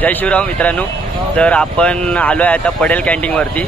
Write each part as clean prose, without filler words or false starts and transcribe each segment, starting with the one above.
जय शिवराम मित्रांनो. तर आपण आलो आहे आता पडेल कॅन्टीनवरती.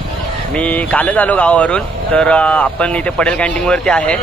मी कालच आलो गावावरून. तर आपण इथे पडेल कॅन्टीनवरती आहे.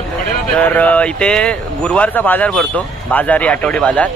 तर इथे गुरुवारचा बाजार भरतो, बाजारी आठवडी बाजार.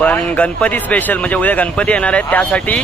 पण गणपती स्पेशल म्हणजे उद्या गणपती येणार आहेत त्यासाठी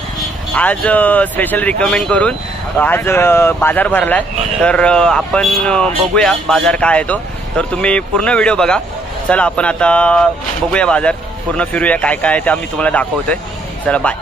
आज स्पेशल रिकमेंड करून आज बाजार भरलाय. तर आपण बघूया बाजार काय आहे तो. तर तुम्ही पूर्ण व्हिडिओ बघा. चला आपण आता बघूया बाजार, पूर्ण फिरूया काय काय आहे ते आम्ही तुम्हाला दाखवतोय. चला बाय.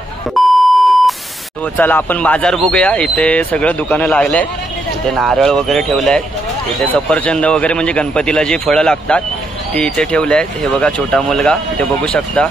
तो चला आपण बाजार बघूया. इथे सगळं दुकानं लागले आहेत. इथे नारळ वगैरे ठेवले आहेत. इथे सफरचंद वगैरे म्हणजे गणपतीला जी फळं लागतात ती इथे ठेवले आहेत. हे बघा छोटा मुलगा इथे बघू शकता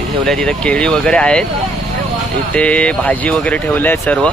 इथे ठेवले आहेत. इथे केळी वगैरे आहेत. इथे भाजी वगैरे ठेवले आहेत सर्व.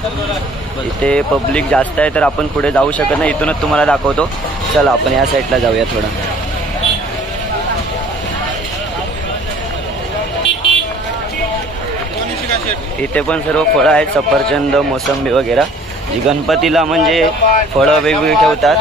इथे पब्लिक जास्त आहे तर आपण पुढे जाऊ शकत नाही, इथूनच तुम्हाला दाखवतो. चला आपण या साईडला जाऊया थोडं. इथे पण सर्व फळं आहेत, सफरचंद, मोसंबी वगैरे. जी गणपतीला म्हणजे फळं वेगवेगळी ठेवतात.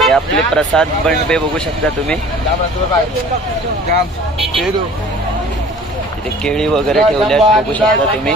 हे आपले प्रसाद बंडबे बघू शकता तुम्ही. इथे केळी वगैरे ठेवल्यात बघू शकता तुम्ही.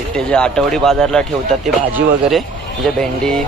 इथे जे आठवडी बाजारला ठेवतात ते भाजी वगैरे म्हणजे भेंडी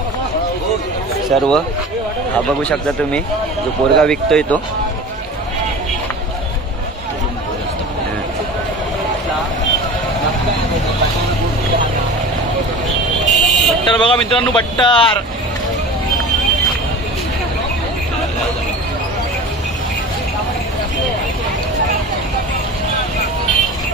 सर्व हा बघू शकता तुम्ही. जो पोरगा विकतोय तो. बट्टर बघा मित्रांनो, बट्टर.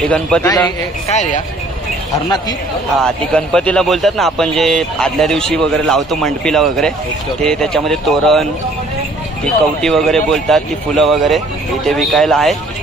हे गणपतीला काय रे हरणाती. हा ती गणपतीला बोलतात ना आपण, जे आदल्या दिवशी वगैरे लावतो मंडपीला वगैरे, ते त्याच्यामध्ये तोरण, ती कवटी वगैरे बोलतात, ती फुलं वगैरे इथे विकायला आहे.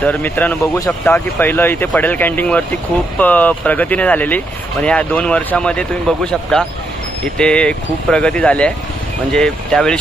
तर मित्रांनो बघू शकता की पहिलं इथे पडेल कॅन्टीनवरती खूप प्रगतीने झालेली, पण या 2 वर्षामध्ये तुम्ही बघू शकता इथे खूप प्रगती झाली आहे. म्हणजे त्यावेळी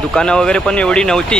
दुकानं वगैरे पण एवढी नव्हती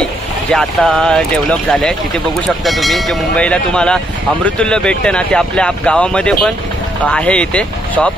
जे आता डेव्हलप झाले आहे. तिथे बघू शकता तुम्ही जे मुंबईला तुम्हाला अमृतुल्य भेटतं ना ते आपल्या गावामध्ये पण आहे इथे शॉप.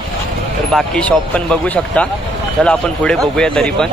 तर बाकी शॉप पण बघू शकता. चला आपण पुढे बघूया तरी पण.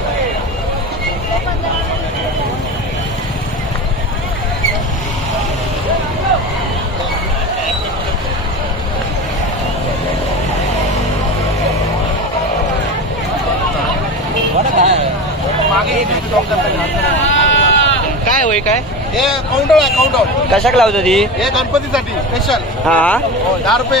काय होय काय हे काउंटर आहे. काउंटर कशाक लावतो ती? हे गणपतीसाठी स्पेशल. हा 10 रुपये.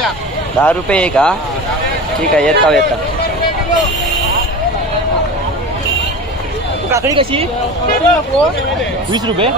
10 रुपये आहे का? ठीक आहे, येता येता. काकडी कशी? 20 रुपये.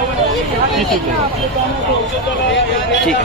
30 रुपये. ठीक आहे.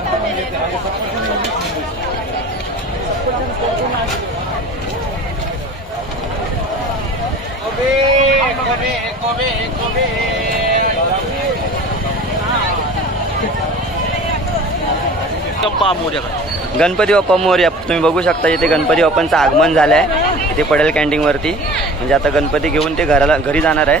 गणपती बाप्पा मोरया. तुम्ही बघू शकता इथे गणपती बाप्पांचं आगमन झालं आहे इथे पडेल कॅन्टीनवरती. म्हणजे आता गणपती घेऊन ते घरी जाणार आहेत.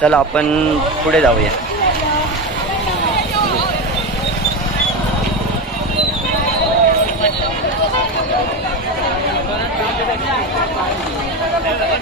चला आपण पुढे जाऊया.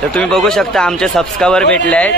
तर तुम्ही बघू शकता आमचे सबस्क्रायबर भेटले आहेत.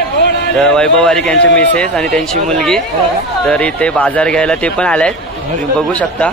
वैभव वारीक यांचे मिसेस आणि त्यांची मुलगी. तर इथे बाजार घ्यायला ते पण आले आहेत. तुम्ही बघू शकता.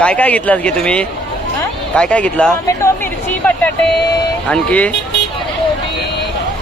काय काय घेतलास की तुम्ही? काय काय घेतला? मिरची, बटाटे, आणखी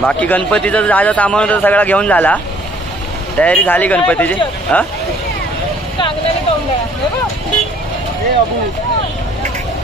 बाकी गणपतीचं जायचं सामान होतं सगळा घेऊन झाला. तयारी झाली गणपतीची. हा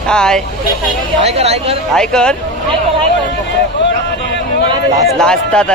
हाय हाय कर.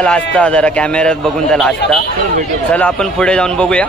लाजता जरा कॅमेऱ्यात बघून त्या लाजता. चला आपण पुढे जाऊन बघूया.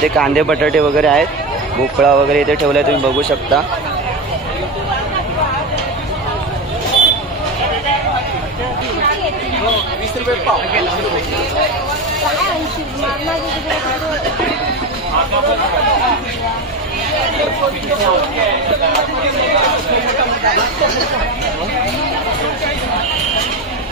इथे कांदे बटाटे वगैरे आहेत, भोपळा वगैरे इथे ठेवलाय तुम्ही बघू शकता.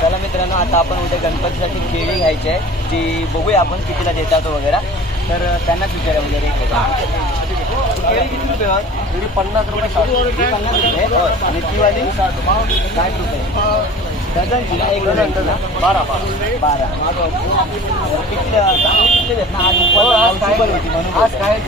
चला मित्रांनो, आता आपण उद्या गणपतीसाठी केळी घ्यायची आहे, ती बघूया आपण कितीला देतात वगैरे. तर त्यांनाच विचारा वगैरे. केळी किती रुपये? 50 रुपये. 50 रुपये. आणि ती वाली 60 रुपये डझन. एक डझन 12. किती देत ना? आज होती म्हणून आज काय एक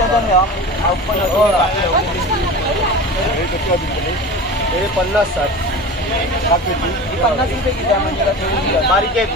डझन द्या. 50-60 50 रुपये किती आहे म्हणजे बारीक आहेत.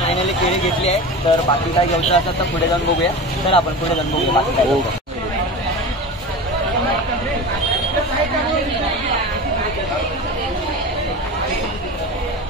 फायनली केळी घेतली आहे. तर बाकी काय घ्यायचं असं तर पुढे जाऊन बघूया. तर आपण पुढे जाऊन बघूया बाकी काय.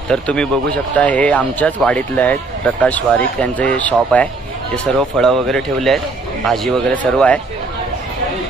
तर तुम्ही बघू शकता हे आमच्याच वाडीतले आहेत, प्रकाश वारीक. त्यांचे शॉप आहे. ते सर्व फळं वगैरे ठेवले आहेत, भाजी वगैरे सर्व आहे.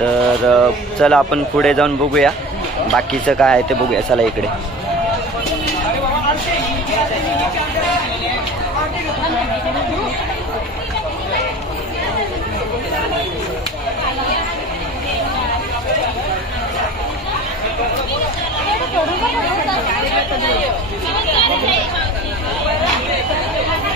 तर चला आपण पुढे जाऊन बघूया बाकीचं काय आहे ते बघूया. चला इकडे.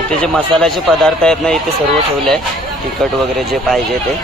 इथे जे मसाल्याचे पदार्थ आहेत ना, इथे सर्व ठेवले आहे. तिखट वगैरे जे पाहिजे ते.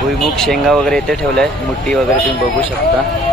भुईमुग शेंगा वगैरे इथे ठेवलाय. मुठी वगैरे तुम्ही बघू शकता.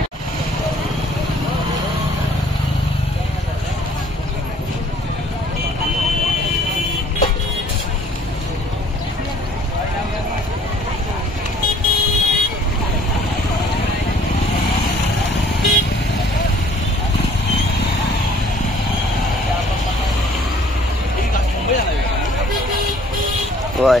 होय.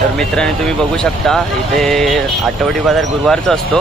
तर मित्रांनो तुम्ही बघू शकता इथे आठवडी बाजार गुरुवारचा असतो,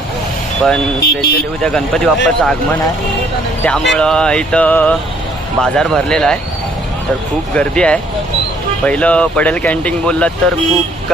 पण स्पेशली उद्या गणपती बाप्पाचं आगमन आहे, त्यामुळं इथं बाजार भरलेला आहे. तर खूप गर्दी आहे. पहिलं पडेल कॅन्टीन बोललात तर खूप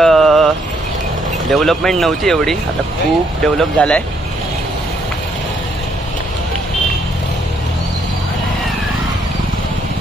डेव्हलपमेंट नव्हती एवढी, आता खूप डेव्हलप झालं आहे.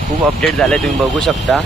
खूप अपडेट झालं आहे, तुम्ही बघू शकता.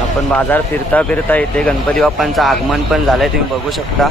आपण बाजार फिरता फिरता इथे गणपती बाप्पांचं आगमन पण झालंय, तुम्ही बघू शकता.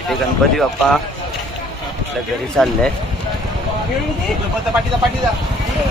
इथे गणपती बाप्पा आपल्या घरी चालले,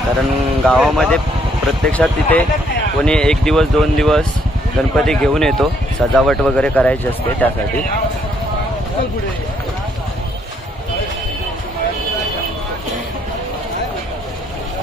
कारण गावामध्ये प्रत्यक्षात तिथे कोणी 1 दिवस 2 दिवस गणपती घेऊन येतो, सजावट वगैरे करायची असते त्यासाठी.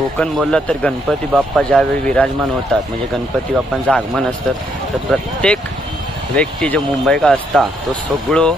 कोकण बोललं तर गणपती बाप्पा ज्यावेळी विराजमान होतात म्हणजे गणपती बाप्पांचं आगमन असतं तर प्रत्येक व्यक्ती जो मुंबईका असता तो सगळो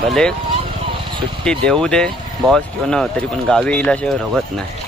भले सुट्टी देऊ दे बॉस किंवा न तरी पण गावी येईल्याशिवाय रवत नाही.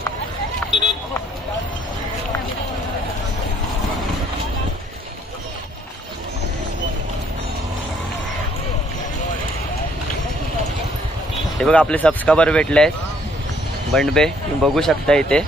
हे बघा आपले सबस्क्रायबर भेटले आहेत बंडबे, तुम्ही बघू शकता इथे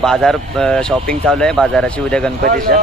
बाजार शॉपिंग चालू आहे बाजाराची उद्या गणपतीच्या.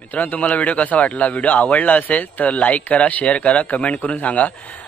मित्रांनो तुम्हाला व्हिडिओ कसा वाटला, व्हिडिओ आवडला असेल तर लाईक करा, शेअर करा, कमेंट करून सांगा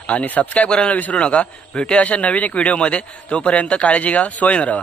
आणि सबस्क्राईब करायला विसरू नका. भेटूया अशा नवीन एक व्हिडिओमध्ये. तोपर्यंत काळजी घ्या, सोयीनं राहा.